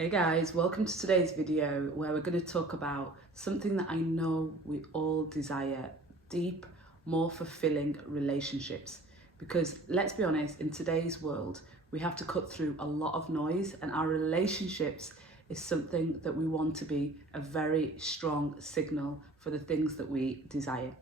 Hey guys, welcome to today's video where we're going to talk about something that I know we all desire: deep, more fulfilling relationships. Because let's be honest, in today's world, we have to cut through a lot of noise, and our relationships is something that we want to be a very strong signal for the things that we desire.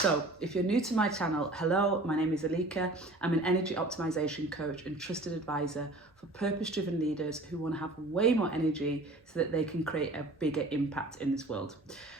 So if you're new to my channel, hello, my name is Elika. I'm an energy optimization coach and trusted advisor for purpose-driven leaders who want to have way more energy so that they can create a bigger impact in this world.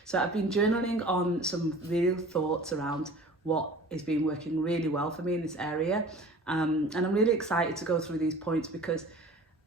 So I've been journaling on some real thoughts around what has been working really well for me in this area. And I'm really excited to go through these points because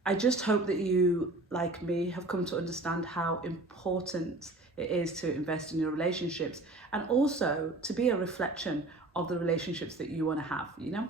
I just hope that you, like me, have come to understand how important it is to invest in your relationships and also to be a reflection of the relationships that you want to have, you know?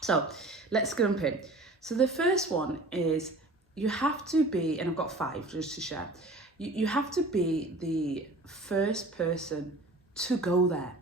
So let's jump in. So the first one is you have to be, and I've got 5 just to share, you have to be the first person to go there.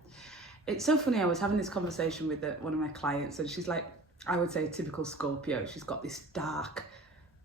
It's so funny, I was having this conversation with one of my clients and she's like, I would say typical Scorpio. She's got this dark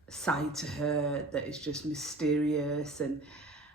side to her that is just mysterious and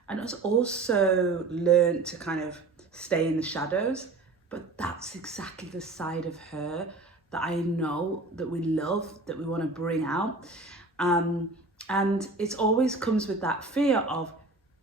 has also learned to kind of stay in the shadows. But that's exactly the side of her that I know that we love, that we want to bring out. And it always comes with that fear of,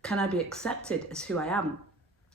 can I be accepted as who I am?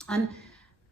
And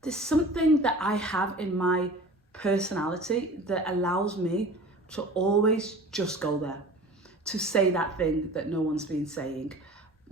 there's something that I have in my personality that allows me to always just go there, to say that thing that no one's been saying,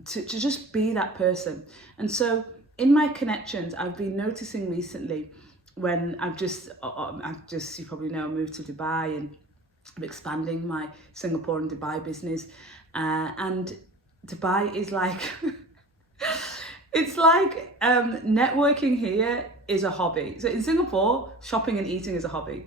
to just be that person. And so in my connections, I've been noticing recently when I've just, you probably know, moved to Dubai and I'm expanding my Singapore and Dubai business. And Dubai is like, it's like networking here is a hobby. So in Singapore, shopping and eating is a hobby.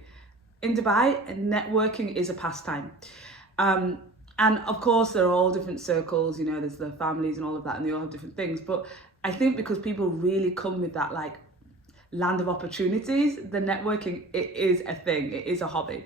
In Dubai, networking is a pastime. And of course, there are all different circles, you know, there's the families and all of that, and they all have different things. But I think because people really come with that like land of opportunities, the networking, it is a thing, it is a hobby.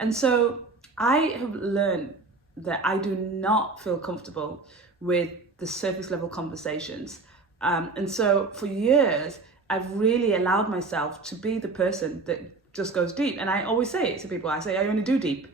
And so I have learned that I do not feel comfortable with the surface level conversations. And so for years, I've really allowed myself to be the person that just goes deep. And I always say it to people, I say, I only do deep.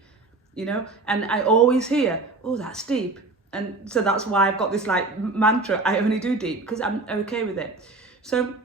You know, and I always hear, oh, that's deep. And so that's why I've got this like mantra, I only do deep, because I'm okay with it. So,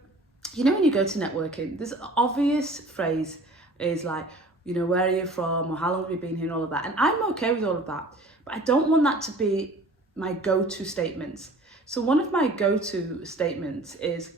you know, when you go to networking, this obvious phrase is like, you know, where are you from? Or how long have you been here? And all of that. And I'm okay with all of that. But I don't want that to be my go-to statements. So one of my go-to statements is,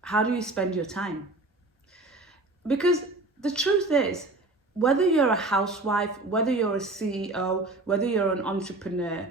how do you spend your time? Because the truth is, whether you're a housewife, whether you're a CEO, whether you're an entrepreneur,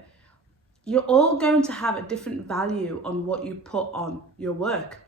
you're all going to have a different value on what you put on your work.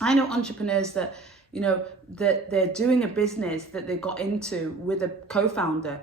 I know entrepreneurs that, you know, that they're doing a business that they got into with a co-founder,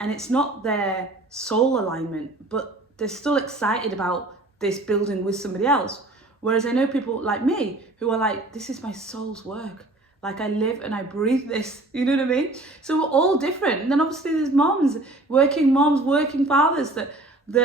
and it's not their soul alignment, but they're still excited about this building with somebody else. Whereas I know people like me who are like, this is my soul's work. Like I live and I breathe this, you know what I mean? So we're all different. And then obviously there's moms, working fathers that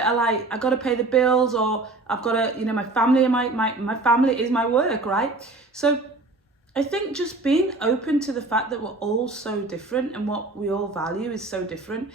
are like, I got to pay the bills, or I've got to, you know, my family, my family is my work, right? So I think just being open to the fact that we're all so different and what we all value is so different,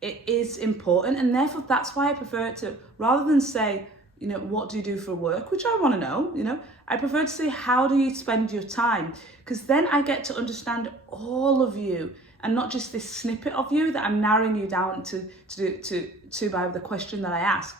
it is important. And therefore that's why I prefer it to, rather than say, you know, what do you do for work, which I want to know, you know, I prefer to say, how do you spend your time? Because then I get to understand all of you and not just this snippet of you that I'm narrowing you down to by the question that I ask.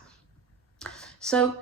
So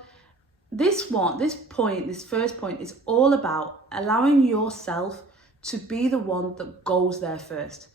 this first point is all about allowing yourself to be the one that goes there first.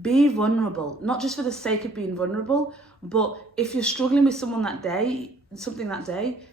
Be vulnerable, not just for the sake of being vulnerable, but if you're struggling with something that day,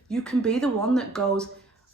you can be the one that goes,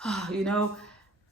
oh, you know,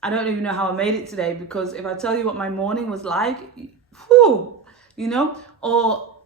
I don't even know how I made it today, because if I tell you what my morning was like, whew, you know, or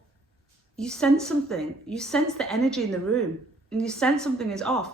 you sense something, you sense the energy in the room and you sense something is off.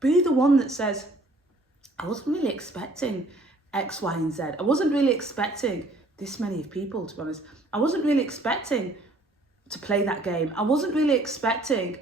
Be the one that says, I wasn't really expecting X, Y, and Z. I wasn't really expecting this many people, to be honest. I wasn't really expecting to play that game. I wasn't really expecting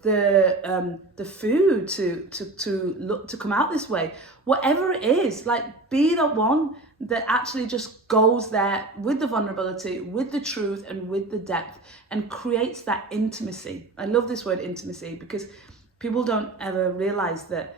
the food to come out this way. Whatever it is, like, be the one that actually just goes there with the vulnerability, with the truth, and with the depth, and creates that intimacy. I love this word intimacy, because people don't ever realize that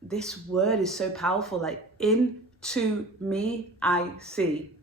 this word is so powerful. Like, into me I see.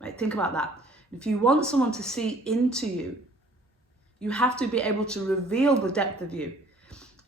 Right? Think about that. If you want someone to see into you, you have to be able to reveal the depth of you.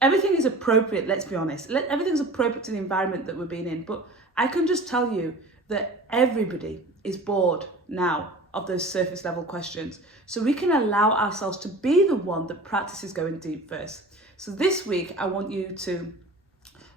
Everything is appropriate, let's be honest. Everything's appropriate to the environment that we're being in. But I can just tell you that everybody is bored now of those surface level questions. So we can allow ourselves to be the one that practices going deep first. So this week, I want you to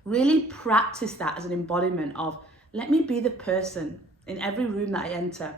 really practice that as an embodiment of, let me be the person in every room that I enter,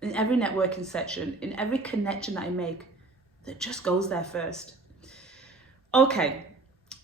in every networking session, in every connection that I make, that just goes there first. Okay,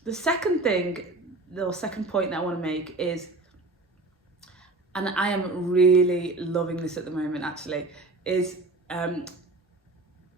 the second point that I want to make is, and I am really loving this at the moment actually, is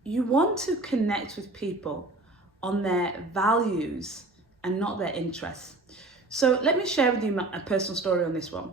you want to connect with people on their values and not their interests. So let me share with you a personal story on this one.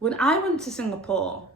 When I went to Singapore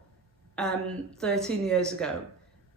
13 years ago,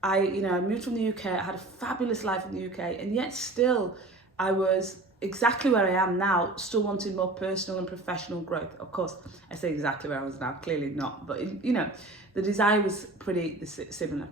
I moved from the UK. I had a fabulous life in the UK, and yet still I was exactly where I am now, still wanting more personal and professional growth. Of course, I say exactly where I was now, clearly not, but the desire was pretty similar,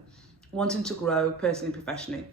wanting to grow personally, professionally.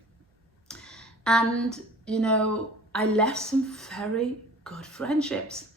And, I left some very good friendships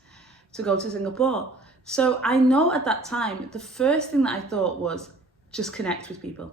to go to Singapore. So I know at that time, the first thing that I thought was just connect with people.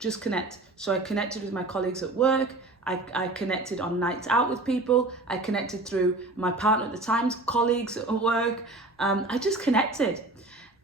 Just connect. So I connected with my colleagues at work. I connected on nights out with people. I connected through my partner at the time's colleagues at work. I just connected.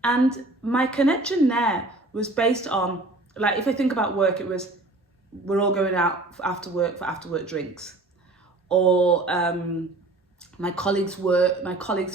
And my connection there was based on, like, if I think about work, it was, we're all going out after work for after work drinks. Or my colleagues'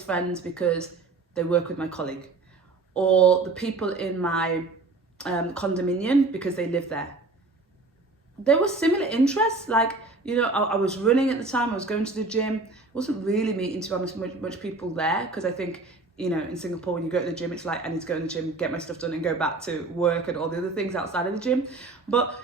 friends because they work with my colleague. Or the people in my condominium because they live there. There were similar interests, like, I was running at the time, I was going to the gym. I wasn't really meeting, to be honest, much people there, because I think, in Singapore, when you go to the gym, it's like, I need to go to the gym, get my stuff done and go back to work and all the other things outside of the gym. But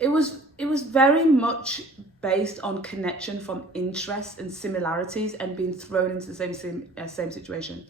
it was very much based on connection from interests and similarities and being thrown into the same situation.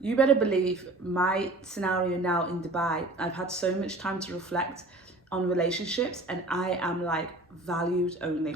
You better believe my scenario now in Dubai, I've had so much time to reflect on relationships, and I am like values only.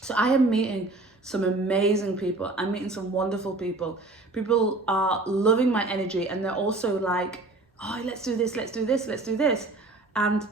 So I am meeting some amazing people. I'm meeting some wonderful people. People are loving my energy, and they're also like, oh, let's do this, let's do this, let's do this. And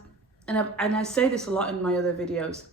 I say this a lot in my other videos.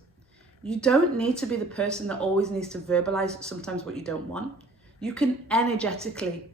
You don't need to be the person that always needs to verbalize sometimes what you don't want. You can energetically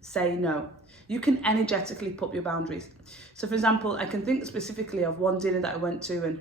say no. You can energetically put your boundaries. So for example, I can think specifically of one dinner that I went to, and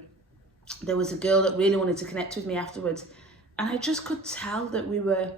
there was a girl that really wanted to connect with me afterwards. And I just could tell that we were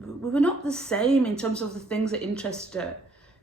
not the same in terms of the things that interested her.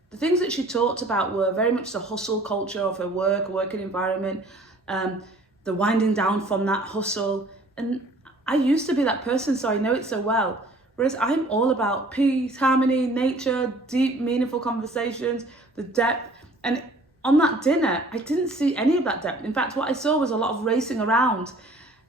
The things that she talked about were very much the hustle culture of her working environment, the winding down from that hustle. And I used to be that person, so I know it so well. Whereas I'm all about peace, harmony, nature, deep, meaningful conversations, the depth. And on that dinner, I didn't see any of that depth. In fact, what I saw was a lot of racing around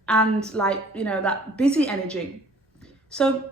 and that busy energy. So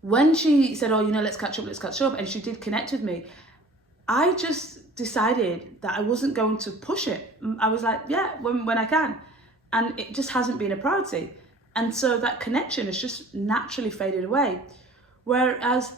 when she said, oh, let's catch up, and she did connect with me, I just decided that I wasn't going to push it. I was like, yeah, when I can. And it just hasn't been a priority. And so that connection has just naturally faded away. Whereas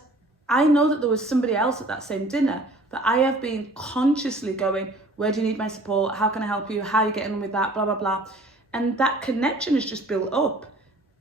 I know that there was somebody else at that same dinner that I have been consciously going, where do you need my support? How can I help you? How are you getting on with that? Blah, blah, blah. And that connection has just built up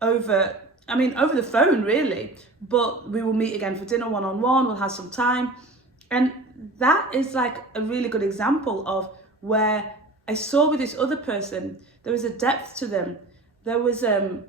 over the phone really, but we will meet again for dinner one-on-one, we'll have some time. And that is like a really good example of where I saw with this other person, there was a depth to them. There was an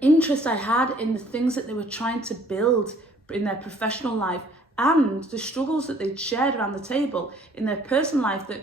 interest I had in the things that they were trying to build in their professional life, and the struggles that they'd shared around the table in their personal life that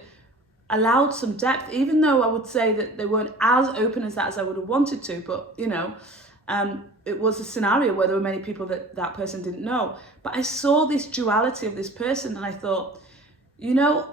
allowed some depth, even though I would say that they weren't as open as that as I would have wanted to. But, you know, it was a scenario where there were many people that that person didn't know. But I saw this duality of this person and I thought, you know,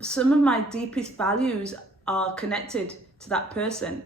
some of my deepest values are connected to that person.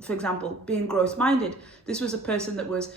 For example, being growth-minded. This was a person that was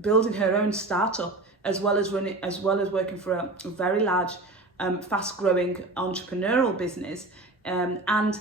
building her own startup as well as working for a very large, fast-growing entrepreneurial business, and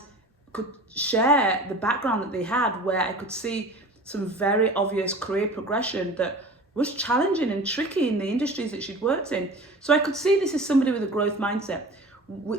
could share the background that they had, where I could see some very obvious career progression that was challenging and tricky in the industries that she'd worked in. So I could see this as somebody with a growth mindset.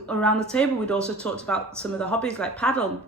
Around the table, we'd also talked about some of the hobbies like paddle,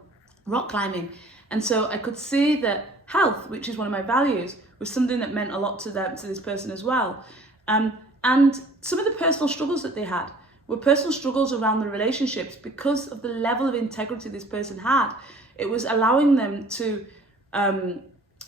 rock climbing. And so I could see that health, which is one of my values, was something that meant a lot to this person as well. And some of the personal struggles that they had were personal struggles around the relationships because of the level of integrity this person had. It was allowing them to,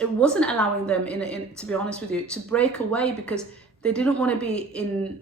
it wasn't allowing them, to be honest with you, to break away because they didn't want to be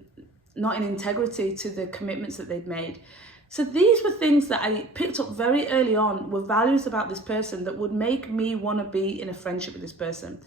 not in integrity to the commitments that they'd made. So these were things that I picked up very early on, were values about this person that would make me want to be in a friendship with this person.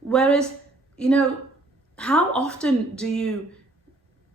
Whereas, you know, how often do you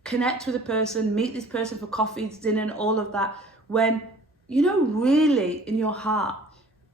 connect with a person, meet this person for coffee, dinner and all of that, when, you know, really in your heart,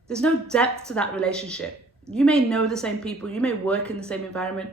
there's no depth to that relationship. You may know the same people, you may work in the same environment,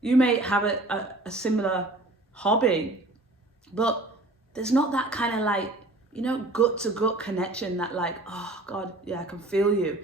you may have a similar hobby, but there's not that kind of like, you know, gut to gut connection that like, oh God, yeah, I can feel you.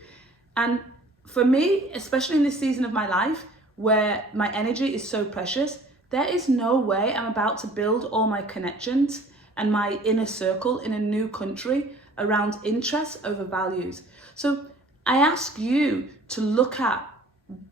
And for me, especially in this season of my life where my energy is so precious, there is no way I'm about to build all my connections and my inner circle in a new country around interests over values. So I ask you to look at,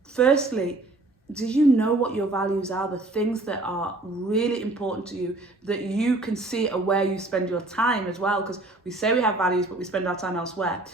firstly, do you know what your values are, the things that are really important to you, that you can see are where you spend your time as well? Because we say we have values, but we spend our time elsewhere.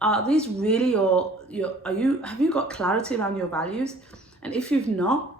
Are these really have you got clarity around your values? And if you've not,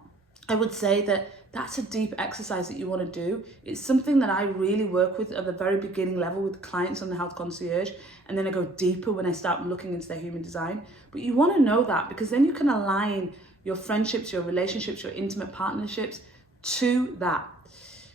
I would say that that's a deep exercise that you want to do. It's something that I really work with at the very beginning level with clients on the Health Concierge, and then I go deeper when I start looking into their human design. But you want to know that, because then you can align your friendships, your relationships, your intimate partnerships to that.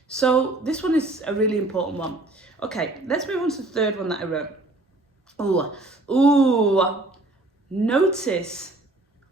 So this one is a really important one. Okay, let's move on to the third one that I wrote. Notice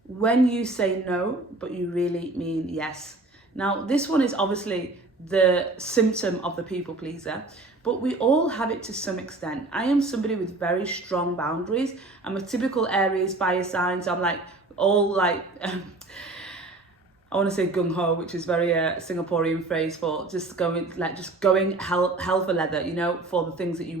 when you say no, but you really mean yes. Now, this one is obviously the symptom of the people pleaser, but we all have it to some extent. I am somebody with very strong boundaries. I'm a typical Aries fire sign, so I'm like all like, I want to say gung-ho, which is very Singaporean phrase for just going hell for leather, you know, for the things that you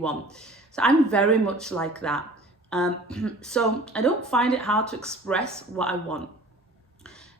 want. So I'm very much like that. So I don't find it hard to express what I want.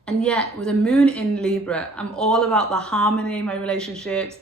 And yet, with a moon in Libra, I'm all about the harmony in my relationships,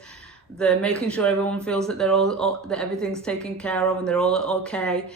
the making sure everyone feels that that everything's taken care of and they're all okay.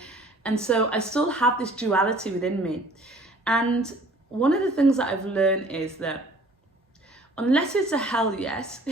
And so I still have this duality within me. And one of the things that I've learned is that unless it's a hell yes,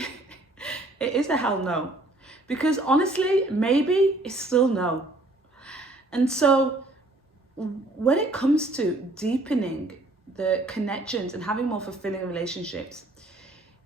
it is a hell no. Because honestly, maybe it's still no. And so when it comes to deepening the connections and having more fulfilling relationships,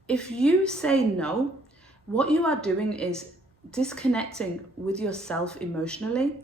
if you say no, what you are doing is disconnecting with yourself emotionally,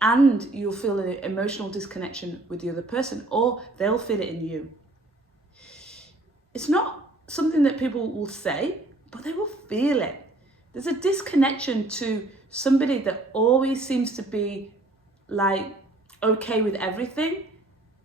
and you'll feel an emotional disconnection with the other person, or they'll feel it in you. It's not something that people will say, but they will feel it. There's a disconnection to somebody that always seems to be like okay with everything,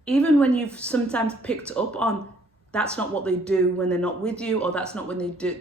even when you've sometimes picked up on that's not what they do when they're not with you, or that's not when they do,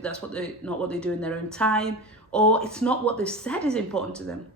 not what they do in their own time, or it's not what they've said is important to them.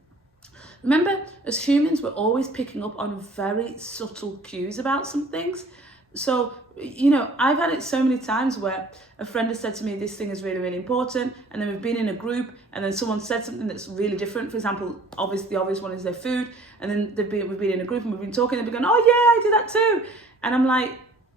Remember, as humans, we're always picking up on very subtle cues about some things. So, you know, I've had it so many times where a friend has said to me, this thing is really, really important. And then we've been in a group and then someone said something that's really different. For example, the obvious one is their food. And then we've been in a group and we've been talking and they've been going, oh yeah, I do that too. And I'm like,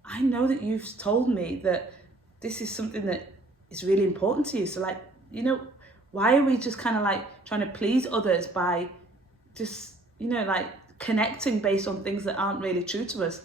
I know that you've told me that this is something that is really important to you. So like, you know, why are we just kind of like trying to please others by just, you know, like connecting based on things that aren't really true to us.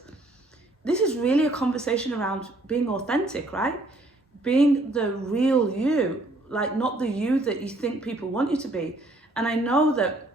This is really a conversation around being authentic, right? Being the real you, like not the you that you think people want you to be. And I know that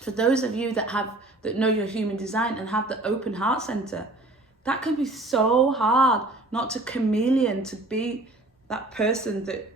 for those of you that know your human design and have the open heart center, that can be so hard not to chameleon, to be that person that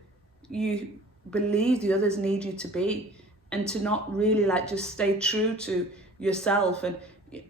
you believe the others need you to be, and to not really like just stay true to yourself. And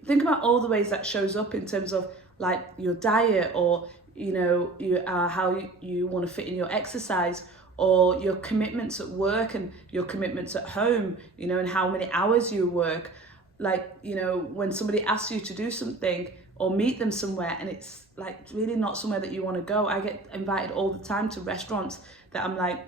think about all the ways that shows up in terms of like your diet, or you know, how you want to fit in your exercise, or your commitments at work and your commitments at home, you know, and how many hours you work. Like, you know, when somebody asks you to do something or meet them somewhere and it's like really not somewhere that you want to go. I get invited all the time to restaurants that I'm like,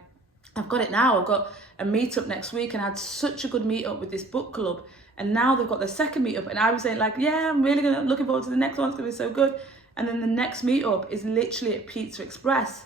I've got it now. I've got a meetup next week, and I had such a good meetup with this book club. And now they've got their second meetup, and I was saying like, yeah, I'm really looking forward to the next one. It's gonna be so good. And then the next meetup is literally at Pizza Express.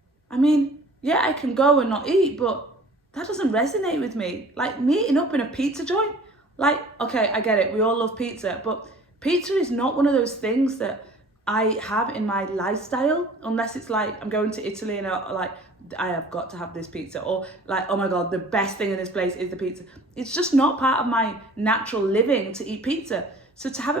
I mean, yeah, I can go and not eat, but that doesn't resonate with me. Like meeting up in a pizza joint, like, okay, I get it. We all love pizza, but pizza is not one of those things that I have in my lifestyle, unless it's like I'm going to Italy and I have got to have this pizza, or like, oh my God, the best thing in this place is the pizza. It's just not part of my natural living to eat pizza. So to have a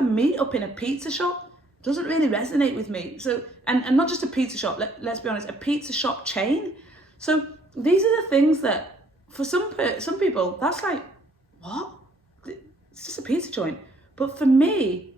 meetup in a pizza shop doesn't really resonate with me. So, and not just a pizza shop, let's be honest, a pizza shop chain. So these are the things that for some people, that's like, what? It's just a pizza joint. But for me,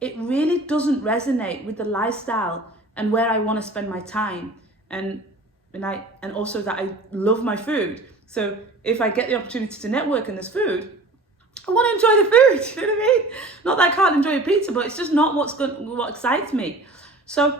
it really doesn't resonate with the lifestyle and where I want to spend my time. And also that I love my food. So if I get the opportunity to network and there's food, I want to enjoy the food. You know what I mean? Not that I can't enjoy a pizza, but it's just not what excites me. So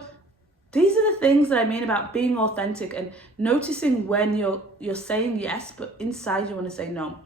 these are the things that I mean about being authentic and noticing when you're saying yes, but inside you want to say no.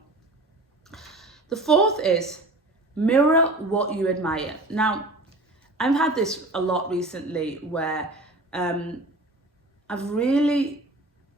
The fourth is mirror what you admire. Now, I've had this a lot recently where I've really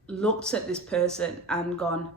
looked at this person and gone,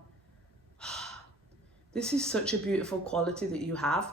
this is such a beautiful quality that you have.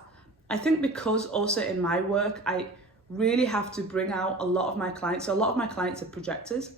I think because also in my work, I really have to bring out a lot of my clients. So a lot of my clients are projectors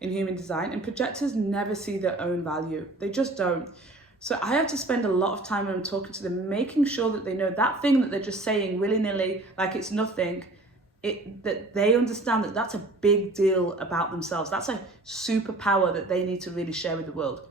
in human design, and projectors never see their own value. They just don't. So I have to spend a lot of time when I'm talking to them, making sure that they know that thing that they're just saying willy-nilly, like it's nothing, that they understand that that's a big deal about themselves. That's a superpower that they need to really share with the world.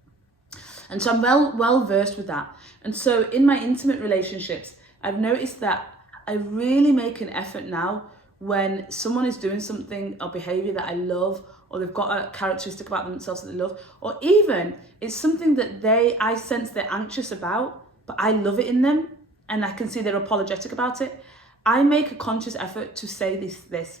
And so I'm well versed with that. And so in my intimate relationships, I've noticed that I really make an effort now when someone is doing something or behavior that I love, or they've got a characteristic about themselves that they love, or even it's something that I sense they're anxious about, but I love it in them and I can see they're apologetic about it. I make a conscious effort to say this.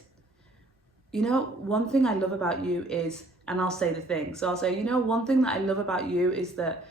You know, one thing I love about you is, and I'll say the thing. So I'll say, you know, one thing that I love about you is that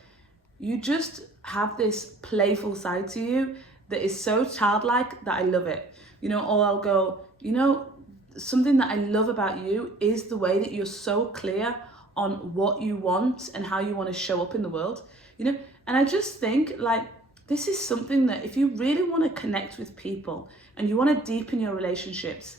you just have this playful side to you that is so childlike that I love it. You know, or I'll go, you know, something that I love about you is the way that you're so clear on what you want and how you want to show up in the world, you know. And I just think like, this is something that if you really want to connect with people and you want to deepen your relationships,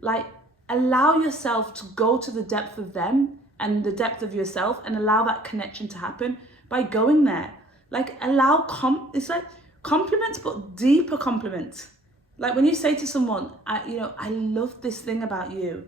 like allow yourself to go to the depth of them and the depth of yourself, and allow that connection to happen by going there. Like allow it's like compliments, but deeper compliments. Like when you say to someone, I love this thing about you.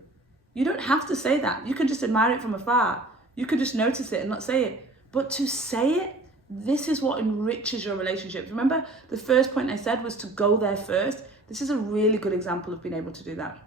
You don't have to say that. You can just admire it from afar. You could just notice it and not say it. But to say it, this is what enriches your relationships. Remember, the first point I said was to go there first. This is a really good example of being able to do that.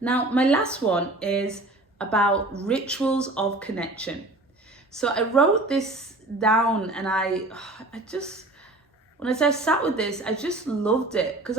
Now, my last one is about rituals of connection. So I wrote this down, and when I sat with this, I just loved it, because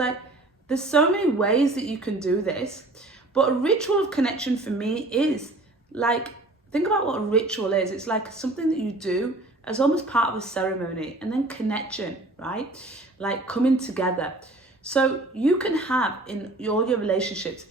there's so many ways that you can do this. But a ritual of connection for me is like, think about what a ritual is. It's like something that you do as almost part of a ceremony, and then connection, right? Like coming together. So you can have in all your relationships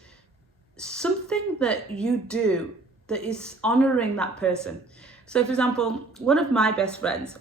something that you do that is honoring that person. So for example, one of my best friends,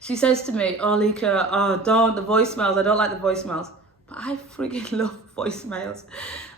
She says to me, oh, Elika, oh, don't, the voicemails, I don't like the voicemails. But I freaking love voicemails.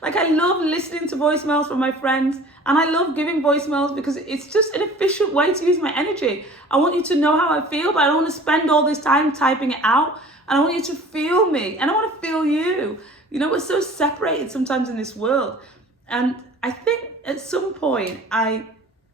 Like, I love listening to voicemails from my friends, and I love giving voicemails because it's just an efficient way to use my energy. I want you to know how I feel, but I don't want to spend all this time typing it out. And I want you to feel me, and I want to feel you. You know, we're so separated sometimes in this world. And I think at some point I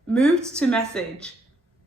moved to message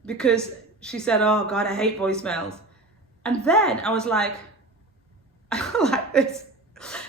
because she said, oh God, I hate voicemails. And then I was like, I don't like this.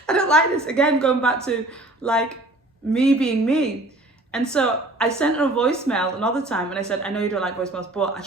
I don't like this. Again, going back to like me being me. And so I sent her a voicemail another time and I said, I know you don't like voicemails, but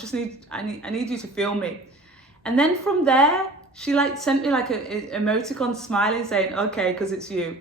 I need you to feel me. And then from there, she like sent me like a emoticon smiling saying, okay, because it's you.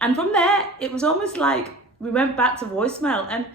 And from there, it was almost like we went back to voicemail, and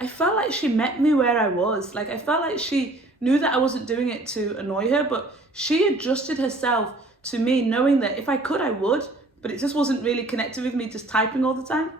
I felt like she met me where I was. Like, I felt like she knew that I wasn't doing it to annoy her, but she adjusted herself to me, knowing that if I could, I would, but it just wasn't really connected with me just typing all the time.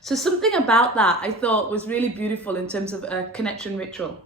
So something about that I thought was really beautiful in terms of a connection ritual.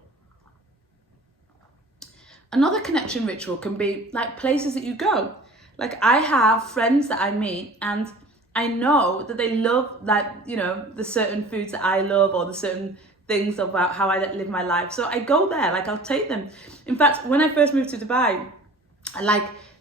Another connection ritual can be like places that you go. Like, I have friends that I meet, and I know that they love, like, you know, the certain foods that I love, or the certain things about how I live my life. So I go there, like, I'll take them. In fact, when I first moved to Dubai,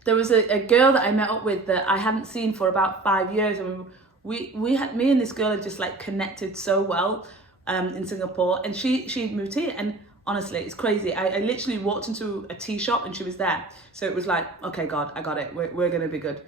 there was a girl that I met up with that I hadn't seen for about 5 years, and me and this girl had just like connected so well in Singapore, and she moved here. And honestly, it's crazy. I literally walked into a tea shop and she was there. So it was like, okay, God, I got it. We're going to be good.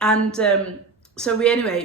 And so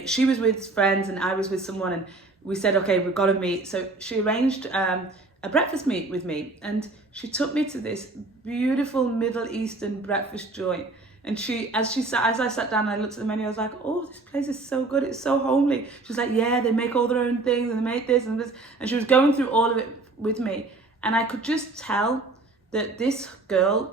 she was with friends and I was with someone, and we said, okay, we've got to meet. So she arranged a breakfast meet with me, and she took me to this beautiful Middle Eastern breakfast joint. And as I sat down and I looked at the menu, I was like, oh, this place is so good. It's so homely. She was like, yeah, they make all their own things and they make this and this. And she was going through all of it with me. And I could just tell that this girl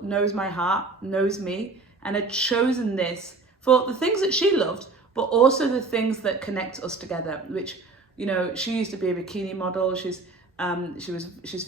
knows my heart, knows me, and had chosen this for the things that she loved, but also the things that connect us together, which, you know, she used to be a bikini model. She's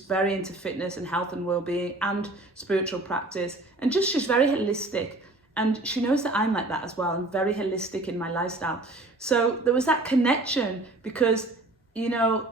very into fitness and health and well-being and spiritual practice. And just, she's very holistic. And she knows that I'm like that as well. I'm very holistic in my lifestyle. So there was that connection because, you know,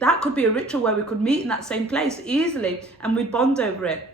that could be a ritual where we could meet in that same place easily and we'd bond over it.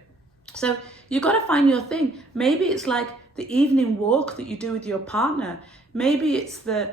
So you got to find your thing. Maybe it's like the evening walk that you do with your partner. Maybe it's the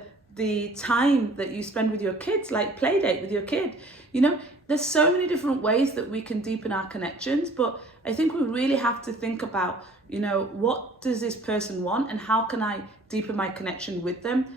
time that you spend with your kids, like play date with your kid. You know, there's so many different ways that we can deepen our connections, but I think we really have to think about, you know, what does this person want and how can I deepen my connection with them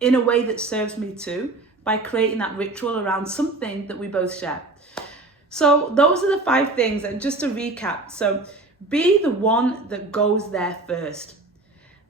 in a way that serves me too, by creating that ritual around something that we both share. So those are the 5 things. And just to recap, so be the one that goes there first.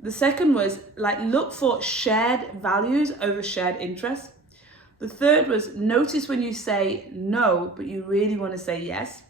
The second was like, look for shared values over shared interests. The third was notice when you say no, but you really want to say yes.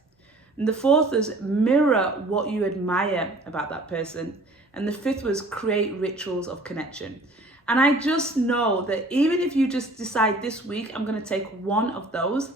And the fourth was mirror what you admire about that person. And the fifth was create rituals of connection. And I just know that even if you just decide this week, I'm going to take one of those,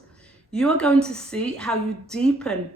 you are going to see how you deepen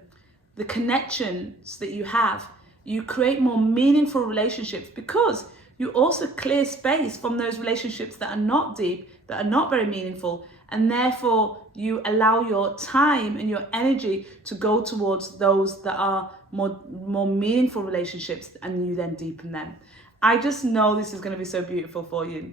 the connections that you have. You create more meaningful relationships because you also clear space from those relationships that are not deep, that are not very meaningful, and therefore you allow your time and your energy to go towards those that are more meaningful relationships, and you then deepen them. I just know this is going to be so beautiful for you.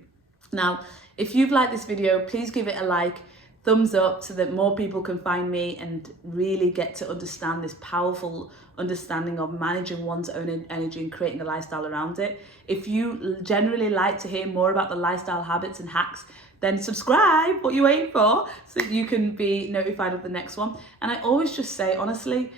Now, if you've liked this video, please give it a like, thumbs up, so that more people can find me and really get to understand this powerful understanding of managing one's own energy and creating a lifestyle around it. If you generally like to hear more about the lifestyle habits and hacks, then subscribe, what you waiting for, so you can be notified of the next one. And I always just say, honestly,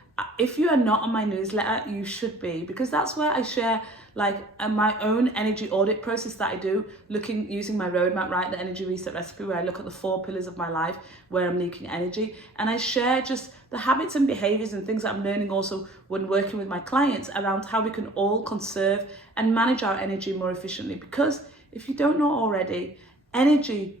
if you are not on my newsletter, you should be, because that's where I share like my own energy audit process that I do, using my roadmap, right, the energy reset recipe, where I look at the 4 pillars of my life where I'm leaking energy, and I share just the habits and behaviors and things that I'm learning also when working with my clients around how we can all conserve and manage our energy more efficiently. Because if you don't know already, energy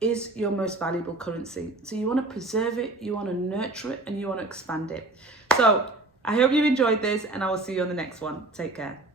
is your most valuable currency. So you want to preserve it, you want to nurture it, and you want to expand it. So I hope you enjoyed this, and I will see you on the next one. Take care.